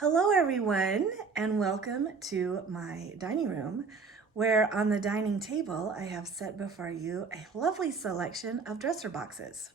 Hello everyone, and welcome to my dining room, where on the dining table I have set before you a lovely selection of dresser boxes.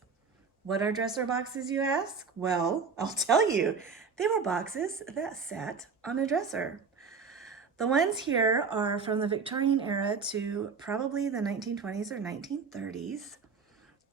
What are dresser boxes, you ask? Well, I'll tell you. They were boxes that sat on a dresser. The ones here are from the Victorian era to probably the 1920s or 1930s.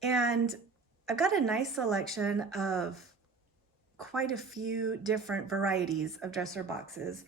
And I've got a nice selection of quite a few different varieties of dresser boxes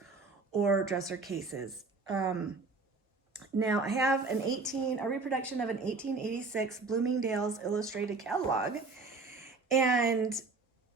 or dresser cases. Now I have a reproduction of an 1886 Bloomingdale's Illustrated Catalog, and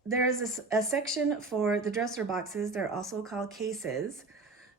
there is a section for the dresser boxes. They're also called cases.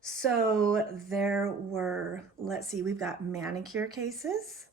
So there were, let's see, we've got manicure cases,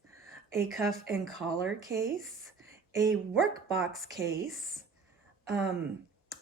a cuff and collar case, a work box case,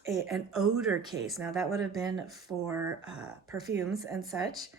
an odor case. Now that would have been for perfumes and such.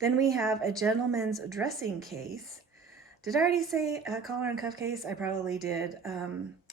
Then we have a gentleman's dressing case. Did I already say a collar and cuff case? I probably did.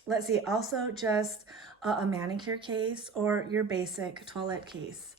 Let's see, also just a manicure case or your basic toilet case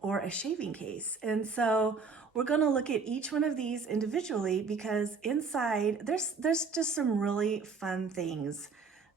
or a shaving case. And so we're gonna look at each one of these individually because inside there's just some really fun things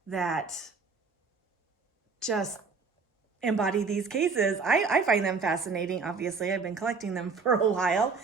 that just embody these cases. I find them fascinating. Obviously, I've been collecting them for a while.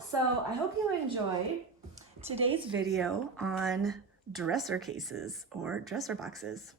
So I hope you enjoy today's video on dresser cases or dresser boxes.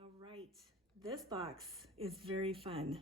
All right, this box is very fun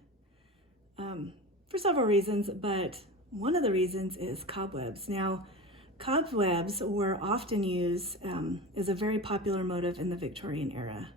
for several reasons, but one of the reasons is cobwebs. Now, cobwebs were often used as a very popular motif in the Victorian era.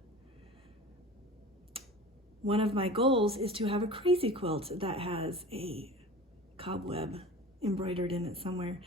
One of my goals is to have a crazy quilt that has a cobweb embroidered in it somewhere.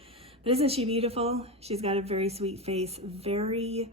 But isn't she beautiful? She's got a very sweet face, very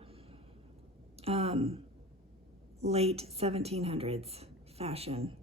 late 1700s fashion.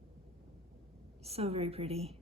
So very pretty.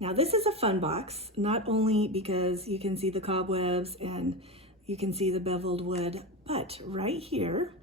Now this is a fun box, not only because you can see the cobwebs and you can see the beveled wood, but right here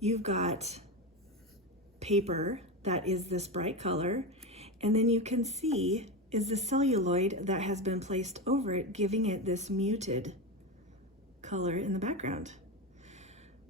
you've got paper that is this bright color, and then you can see is the celluloid that has been placed over it, giving it this muted color in the background.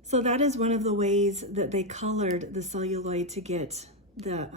So that is one of the ways that they colored the celluloid to get the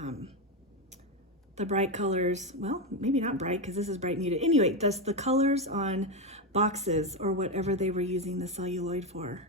bright colors. Well, maybe not bright because this is bright muted. Anyway, that's the colors on boxes or whatever they were using the celluloid for.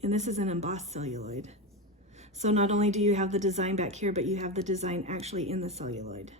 And this is an embossed celluloid. So not only do you have the design back here, but you have the design actually in the celluloid.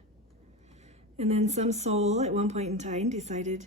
And then some soul at one point in time decided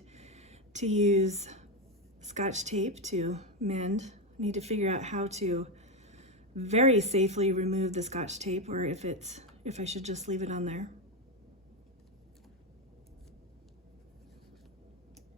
to use Scotch tape to mend. Need to figure out how to very safely remove the Scotch tape, or if I should just leave it on there.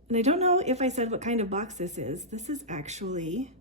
And I don't know if I said what kind of box this is. This is actually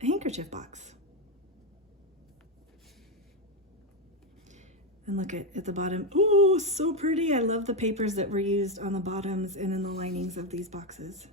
a handkerchief box. And look at the bottom. Oh, so pretty. I love the papers that were used on the bottoms and in the linings of these boxes.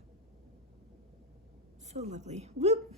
So lovely. Whoop.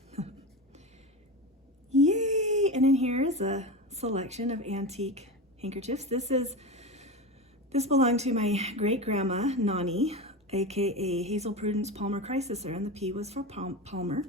Yay. And in here is a selection of antique handkerchiefs. This belonged to my great grandma, Nani, aka Hazel Prudence Palmer Chrysler, and the P was for Palmer.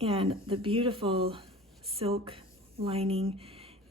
And the beautiful silk lining.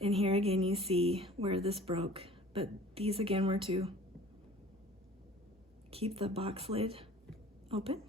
And here again, you see where this broke, but these again were to keep the box lid open.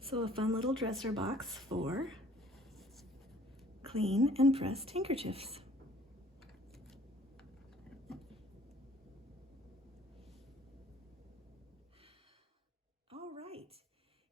So a fun little dresser box for clean and pressed handkerchiefs.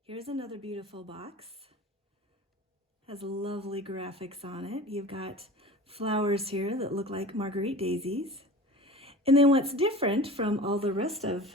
Here's another beautiful box. Has lovely graphics on it. You've got flowers here that look like Marguerite daisies. And then what's different from all the rest of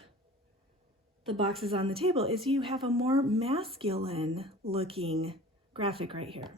the boxes on the table is you have a more masculine looking graphic right here.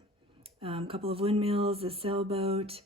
A couple of windmills, a sailboat,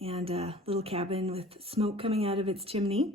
and a little cabin with smoke coming out of its chimney.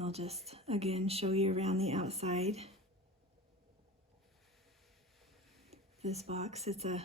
I'll just, again, show you around the outside. This box, it's a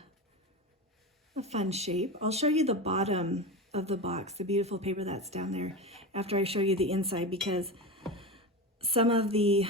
fun shape. I'll show you the bottom of the box, the beautiful paper that's down there, after I show you the inside, because some of the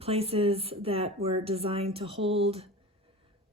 places that were designed to hold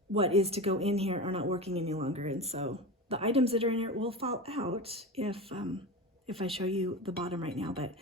what is to go in here are not working any longer, and so the items that are in here will fall out if I show you the bottom right now. But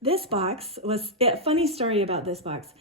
this box was a funny story about this box.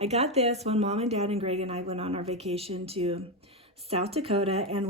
I got this when Mom and Dad and Greg and I went on our vacation to South Dakota, and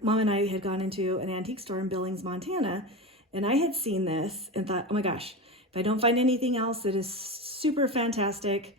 Mom and I had gone into an antique store in Billings, Montana, and I had seen this and thought, oh my gosh, if I don't find anything else that is super fantastic,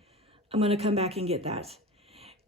I'm going to come back and get that.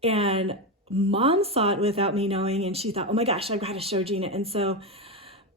And Mom saw it without me knowing, and she thought, oh my gosh, I've got to show Gina. And so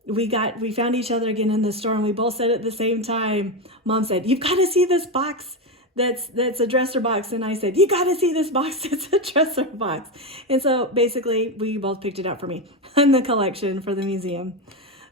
we found each other again in the store, and we both said at the same time. Mom said, you've got to see this box that's a dresser box. And I said, you got to see this box that's a dresser box. And so basically we both picked it up for me in the collection for the museum.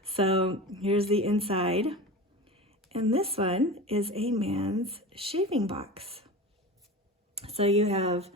So here's the inside. And this one is a man's shaving box. So you have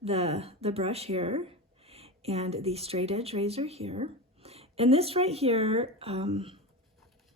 the brush here and the straight edge razor here. And this right here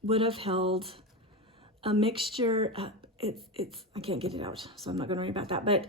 would have held a mixture. I can't get it out, so I'm not going to worry about that. But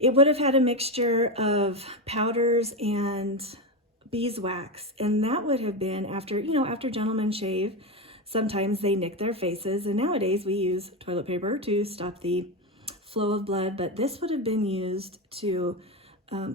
it would have had a mixture of powders and beeswax, and that would have been after gentlemen shave. Sometimes they nick their faces, and nowadays we use toilet paper to stop the flow of blood. But this would have been used to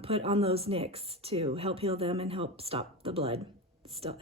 put on those nicks to help heal them and help stop the blood.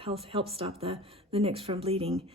Help stop the nicks from bleeding.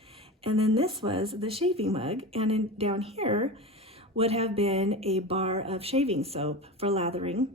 And then this was the shaving mug, and down here would have been a bar of shaving soap for lathering.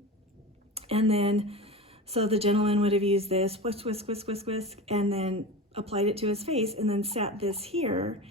And then, so the gentleman would have used this, whisk, whisk, whisk, whisk, whisk, and then applied it to his face, and then sat this here,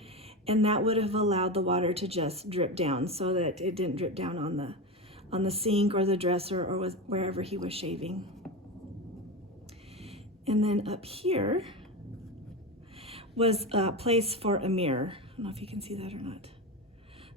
and that would have allowed the water to just drip down so that it didn't drip down on the sink or the dresser or wherever he was shaving. And then up here was a place for a mirror. I don't know if you can see that or not.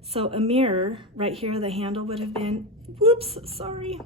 So a mirror right here, the handle would have been, whoops, sorry.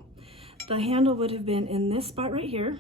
The handle would have been in this spot right here.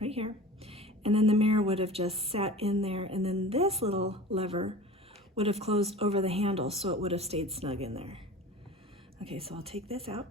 And then the mirror would have just sat in there, and then this little lever would have closed over the handle, so it would have stayed snug in there. Okay, so I'll take this out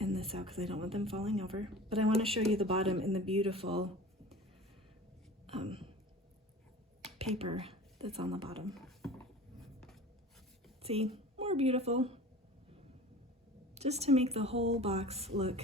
and this out because I don't want them falling over. But I want to show you the bottom and the beautiful paper that's on the bottom. See, more beautiful. Just to make the whole box look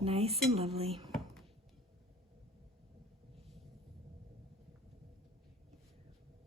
nice and lovely.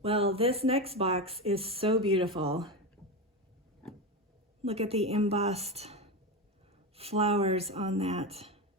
Well, this next box is so beautiful. Look at the embossed flowers on that.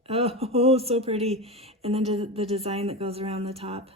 Oh, so pretty. And then the design that goes around the top.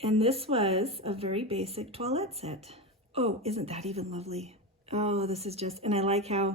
And this was a very basic toilette set. Oh, isn't that even lovely? Oh, this is just, and I like how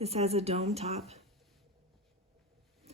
this has a dome top.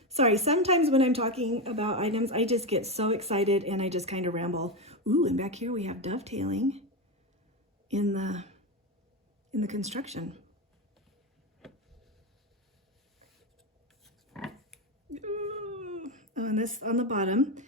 Sorry, sometimes when I'm talking about items, I just get so excited and I just kind of ramble. Ooh, and back here we have dovetailing in the construction. Ooh. Oh, and this on the bottom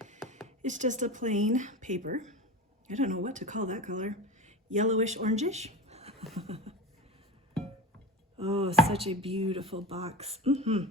is just a plain paper. I don't know what to call that color. Yellowish, orangish. Oh, such a beautiful box. Okay,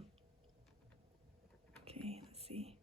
let's see.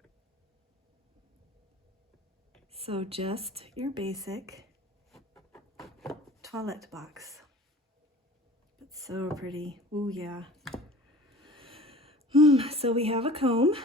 So just your basic toilet box. But so pretty. Ooh, yeah. So we have a comb.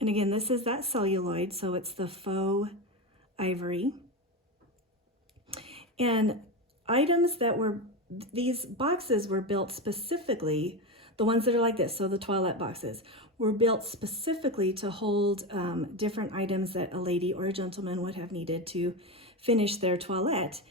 And again, this is that celluloid, so it's the faux ivory. And items that these boxes were built specifically, the ones that are like this, so the toilet boxes, were built specifically to hold different items that a lady or a gentleman would have needed to finish their toilet.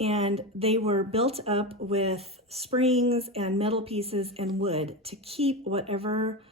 And they were built up with springs and metal pieces and wood to keep whatever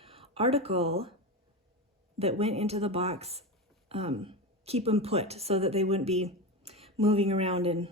article that went into the box keep them put so that they wouldn't be moving around and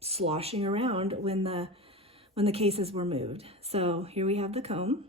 sloshing around when the cases were moved. So here we have the comb,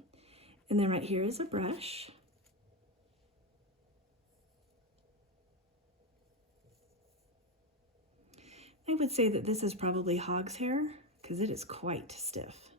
and then right here is a brush. I would say that this is probably hog's hair because it is quite stiff.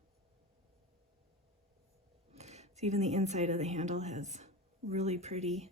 So even the inside of the handle has really pretty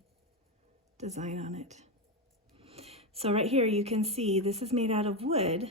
design on it. So right here you can see this is made out of wood,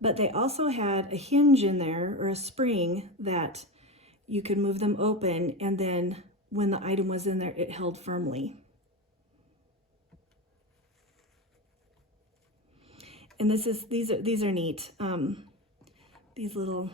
but they also had a hinge in there, or a spring, that you could move them open, and then when the item was in there, it held firmly. And these are neat. These little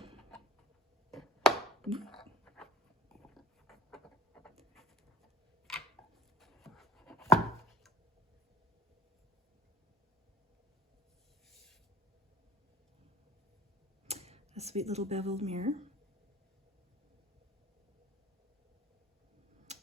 a sweet little beveled mirror.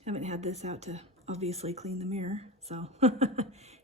Haven't had this out to obviously clean the mirror, so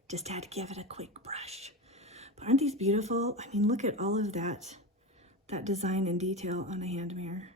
just had to give it a quick brush. But aren't these beautiful? I mean, look at all of that design and detail on a hand mirror.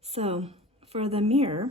So for the mirror,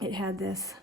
it had this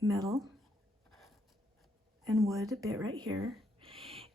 metal and wood bit right here.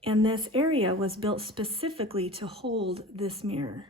And this area was built specifically to hold this mirror.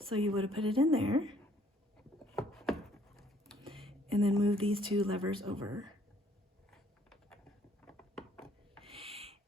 So you would have put it in there and then move these two levers over.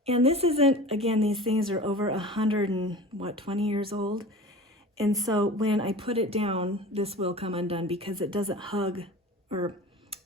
And this isn't, again, these things are over 120 years old. And so when I put it down, this will come undone because it doesn't hug, or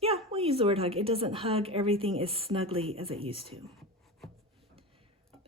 yeah, we'll use the word hug. It doesn't hug everything as snugly as it used to.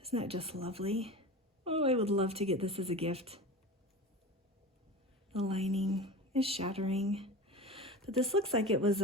Isn't that just lovely? Oh, I would love to get this as a gift. The lining is shattering. But this looks like it was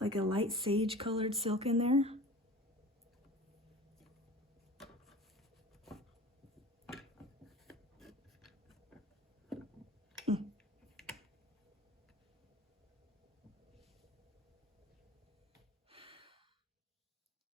like a light sage colored silk in there.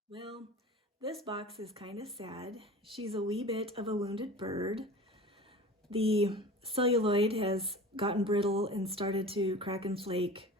Well, this box is kind of sad. She's a wee bit of a wounded bird. The celluloid has gotten brittle and started to crack and flake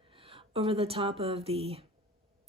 over the top of the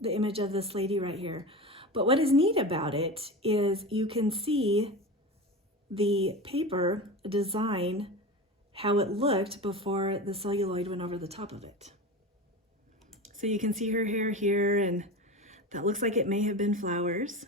image of this lady right here. But what is neat about it is you can see the paper design, how it looked before the celluloid went over the top of it. So you can see her hair here, and that looks like it may have been flowers.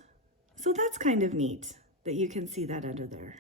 So that's kind of neat that you can see that under there.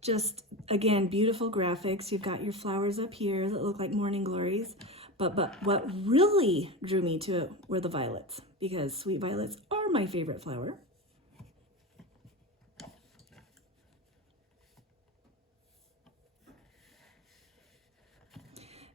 Just, again, beautiful graphics. You've got your flowers up here that look like morning glories. But what really drew me to it were the violets, because sweet violets are my favorite flower.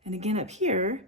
And again, up here,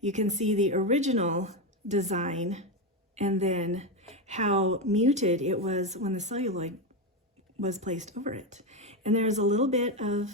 you can see the original design and then how muted it was when the celluloid was placed over it. And there's a little bit of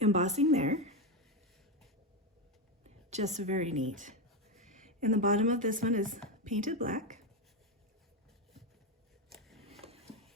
embossing there. Just very neat. And the bottom of this one is painted black.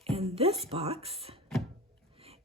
And this box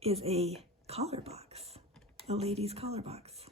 is a collar box, a lady's collar box.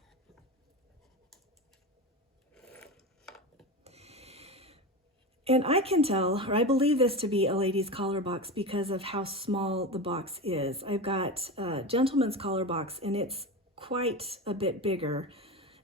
And I can tell, or I believe this to be a lady's collar box because of how small the box is. I've got a gentleman's collar box, and it's quite a bit bigger.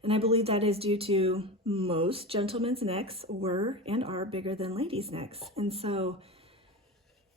And I believe that is due to most gentlemen's necks were and are bigger than ladies' necks. And so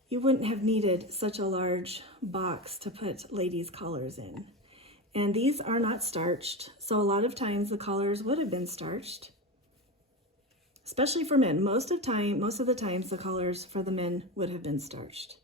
you wouldn't have needed such a large box to put ladies' collars in. And these are not starched, so a lot of times the collars would have been starched. Especially for men. Most of the times the collars for the men would have been starched.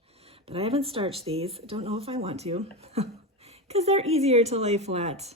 But I haven't starched these. I don't know if I want to, because they're easier to lay flat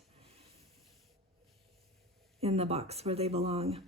in the box where they belong.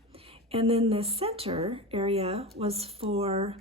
And then the center area was for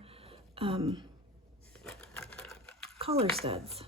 collar studs.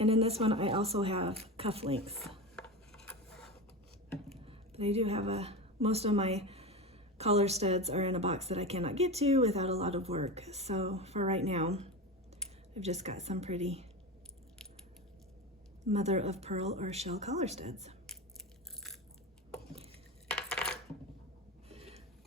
And in this one, I also have cufflinks. But I do have most of my collar studs are in a box that I cannot get to without a lot of work. So for right now, I've just got some pretty mother of pearl or shell collar studs.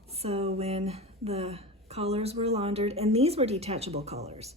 So when the collars were laundered, and these were detachable collars,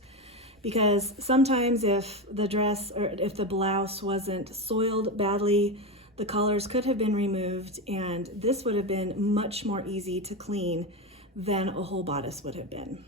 because sometimes if the dress or if the blouse wasn't soiled badly, the collars could have been removed, and this would have been much more easy to clean than a whole bodice would have been.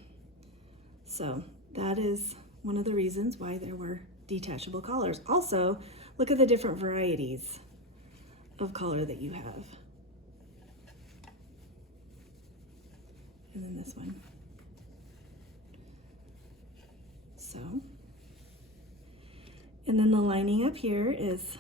So that is one of the reasons why there were detachable collars. Also, look at the different varieties of collar that you have. And then this one. So, and then the lining up here is,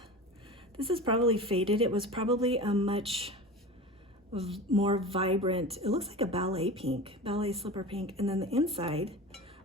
this is probably faded. It was probably a much more vibrant, it looks like a ballet pink, ballet slipper pink. And then the inside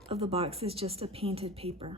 of the box is just a painted paper.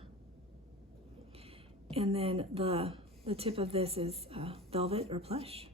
And then the tip of this is velvet or plush.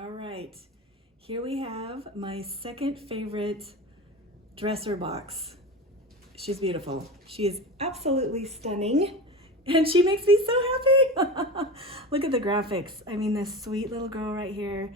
All right, here we have my second favorite dresser box. She's beautiful. She is absolutely stunning, and she makes me so happy. Look at the graphics. I mean, this sweet little girl right here,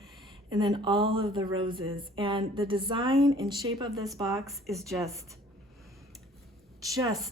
and then all of the roses. And the design and shape of this box is just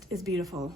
is beautiful.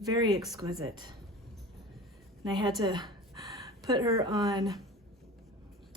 Very exquisite. And I had to put her on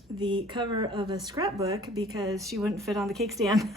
the cover of a scrapbook because she wouldn't fit on the cake stand.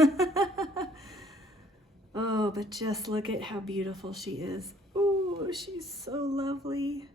Oh, but just look at how beautiful she is. Oh, she's so lovely.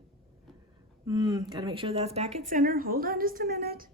Gotta make sure that's back at center. Hold on just a minute.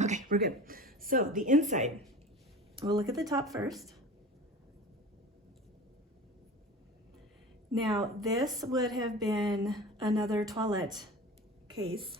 Okay, we're good. So the inside, we'll look at the top first. Now this would have been another toilette case.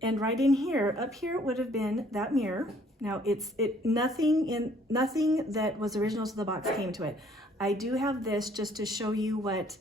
And right in here, up here would have been that mirror. Now nothing that was original to the box came to it. I do have this just to show you what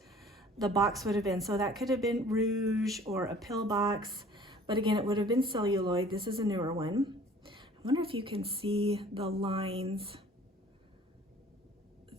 the box would have been. So that could have been rouge or a pill box, but again, it would have been celluloid. This is a newer one. I wonder if you can see the lines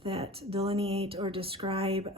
that delineate or describe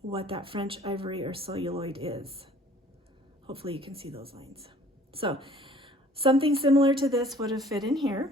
what that French ivory or celluloid is. Hopefully you can see those lines. So something similar to this would have fit in here.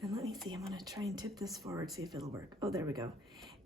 Then let me see, I'm gonna try and tip this forward, see if it'll work. Oh, there we go.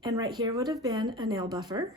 And right here would have been a nail buffer.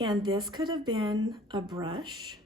And this could have been a brush.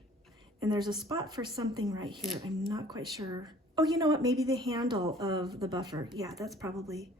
And there's a spot for something right here. I'm not quite sure. Oh, you know what? Maybe the handle of the buffer. Yeah, that's probably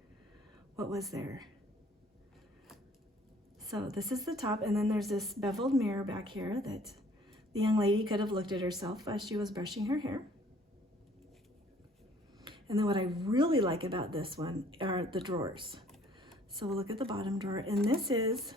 what was there. So this is the top, and then there's this beveled mirror back here that the young lady could have looked at herself as she was brushing her hair. And then what I really like about this one are the drawers. So we'll look at the bottom drawer, and this is,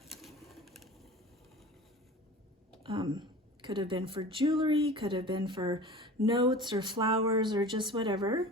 could have been for jewelry, could have been for notes or flowers or just whatever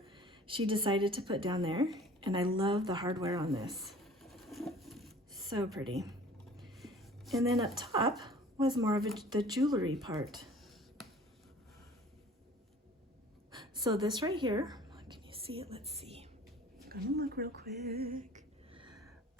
she decided to put down there. And I love the hardware on this. So pretty. And then up top was more of the jewelry part. So this right here, can you see it? Let's see. I'm gonna look real quick.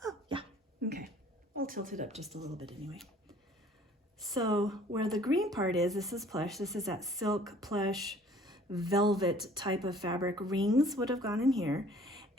Oh, yeah, okay. I'll tilt it up just a little bit anyway. So where the green part is, this is plush. This is that silk plush velvet type of fabric. Rings would have gone in here.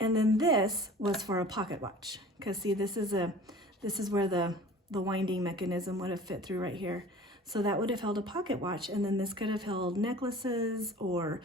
And then this was for a pocket watch. Because see, this is where the winding mechanism would have fit through right here. So that would have held a pocket watch, and then this could have held necklaces or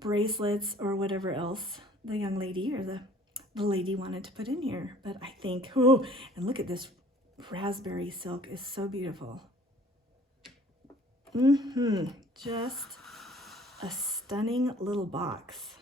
bracelets or whatever else the young lady or the lady wanted to put in here. But I think, oh, and look at this raspberry silk is so beautiful. Just a stunning little box.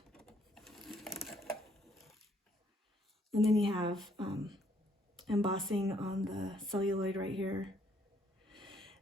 And then you have embossing on the celluloid right here.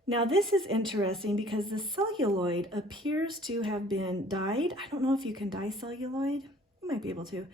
Now this is interesting because the celluloid appears to have been dyed. I don't know if you can dye celluloid. You might be able to.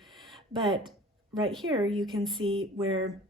But right here you can see where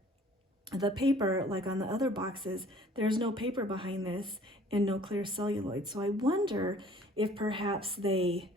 the paper, like on the other boxes, there's no paper behind this and no clear celluloid. So I wonder if perhaps I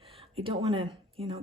don't want to,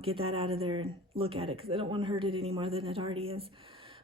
get that out of there and look at it because I don't want to hurt it any more than it already is.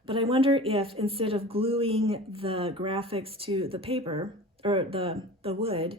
But I wonder if instead of gluing the graphics to the paper or the wood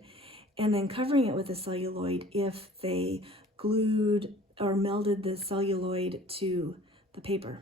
and then covering it with the celluloid, if they glued or melded the celluloid to the paper.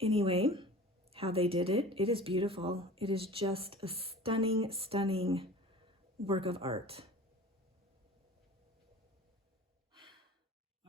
Anyway, how they did it, it is beautiful. It is just a stunning, stunning work of art.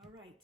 All right,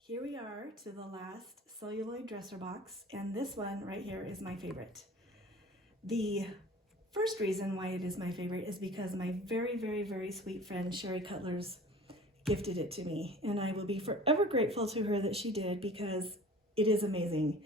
here we are to the last celluloid dresser box, and this one right here is my favorite. The first reason why it is my favorite is because my very, very, very sweet friend Sherry Cutlers gifted it to me, and I will be forever grateful to her that she did because it is amazing.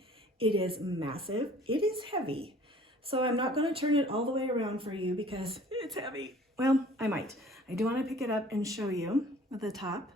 It is massive, it is heavy. So I'm not going to turn it all the way around for you because it's heavy. Well, I might. I do want to pick it up and show you at the top.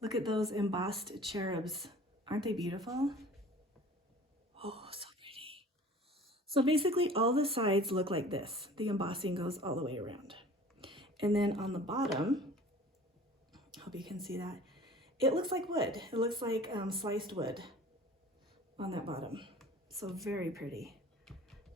Look at those embossed cherubs. Aren't they beautiful? Oh, so pretty. So basically all the sides look like this. The embossing goes all the way around. And then on the bottom, hope you can see that, it looks like wood. It looks like sliced wood on that bottom. So very pretty.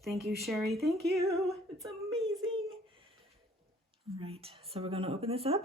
Thank you, Sherry. Thank you. It's amazing. All right, so we're going to open this up.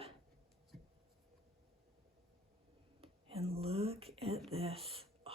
And look at this. Oh,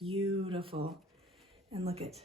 beautiful. And look at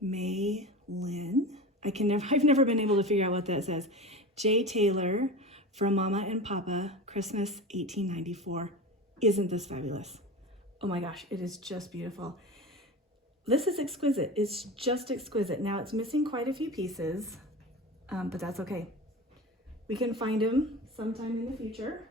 May Lynn. I've never been able to figure out what that says. J. Taylor from Mama and Papa, Christmas 1894. Isn't this fabulous? Oh my gosh, it is just beautiful. This is exquisite. It's just exquisite. Now it's missing quite a few pieces, but that's okay. We can find them sometime in the future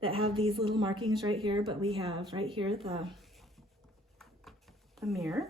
that have these little markings right here, but we have right here the mirror,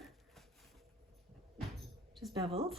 just beveled.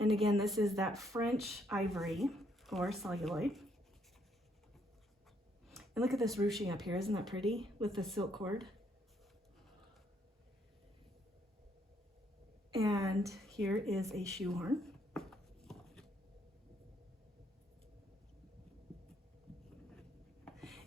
And again, this is that French ivory or celluloid. And look at this ruching up here. Isn't that pretty with the silk cord? And here is a shoehorn.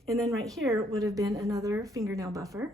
And then right here would have been another fingernail buffer.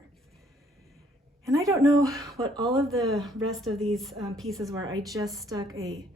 And I don't know what all of the rest of these pieces were. I just stuck a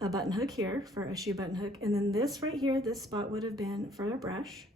button hook here for a shoe button hook. And then this right here, this spot would have been for a brush.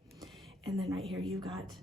And then right here you've got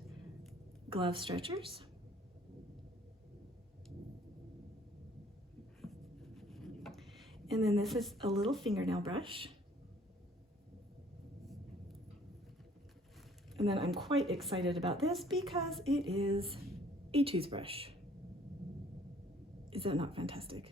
glove stretchers. And then this is a little fingernail brush. And then I'm quite excited about this because it is a toothbrush. Is that not fantastic?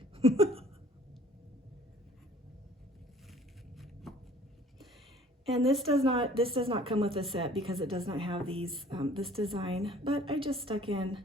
And this does not come with a set because it does not have these this design, but I just stuck in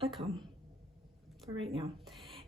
a comb for right now.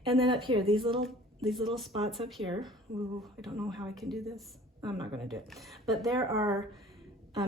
And then up here, these little spots up here. Ooh, I don't know how I can do this. I'm not going to do it. But there are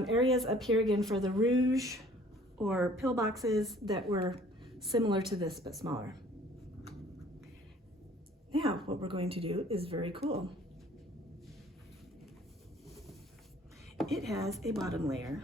areas up here again for the rouge or pill boxes that were similar to this but smaller. Now what we're going to do is very cool. It has a bottom layer.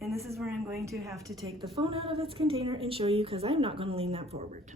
And this is where I'm going to have to take the phone out of its container and show you because I'm not going to lean that forward.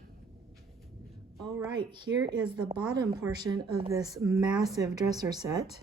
All right, here is the bottom portion of this massive dresser set.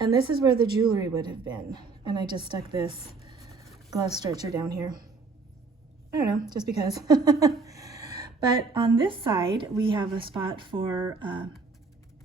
And this is where the jewelry would have been. And I just stuck this glove stretcher down here. I don't know, just because. But on this side, we have a spot for a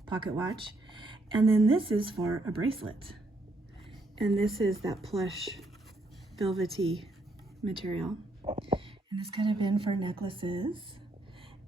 pocket watch. And then this is for a bracelet. And this is that plush velvety material. And this could have been for necklaces.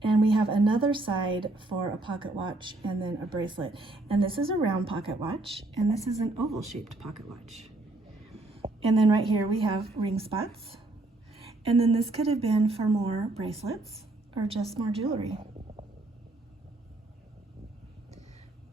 And we have another side for a pocket watch and then a bracelet. And this is a round pocket watch, and this is an oval shaped pocket watch. And then right here we have ring spots. And then this could have been for more bracelets or just more jewelry.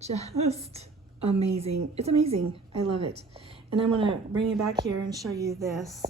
Just amazing. It's amazing. I love it. And I'm going to bring you back here and show you this.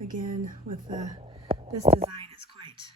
Again, with this design is quite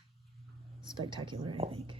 spectacular, I think.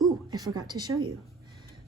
Ooh, I forgot to show you.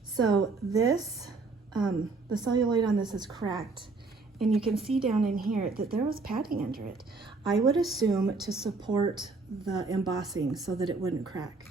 So this, the celluloid on this is cracked, and you can see down in here that there was padding under it. I would assume to support the embossing so that it wouldn't crack.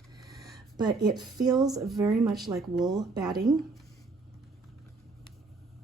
But it feels very much like wool batting.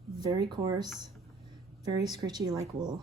Very coarse, very scritchy like wool.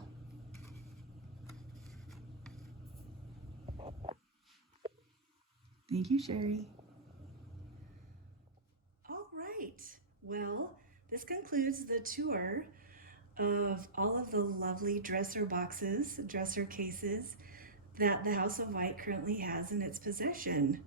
Thank you, Sherry. All right, well, this concludes the tour of all of the lovely dresser boxes, dresser cases that the House of White currently has in its possession.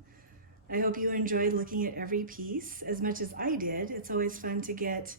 I hope you enjoyed looking at every piece as much as I did. It's always fun to get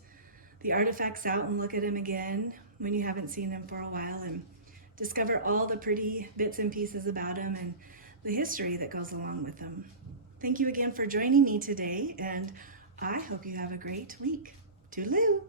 the artifacts out and look at them again when you haven't seen them for a while and discover all the pretty bits and pieces about them and the history that goes along with them. Thank you again for joining me today, and I hope you have a great week. Toodaloo!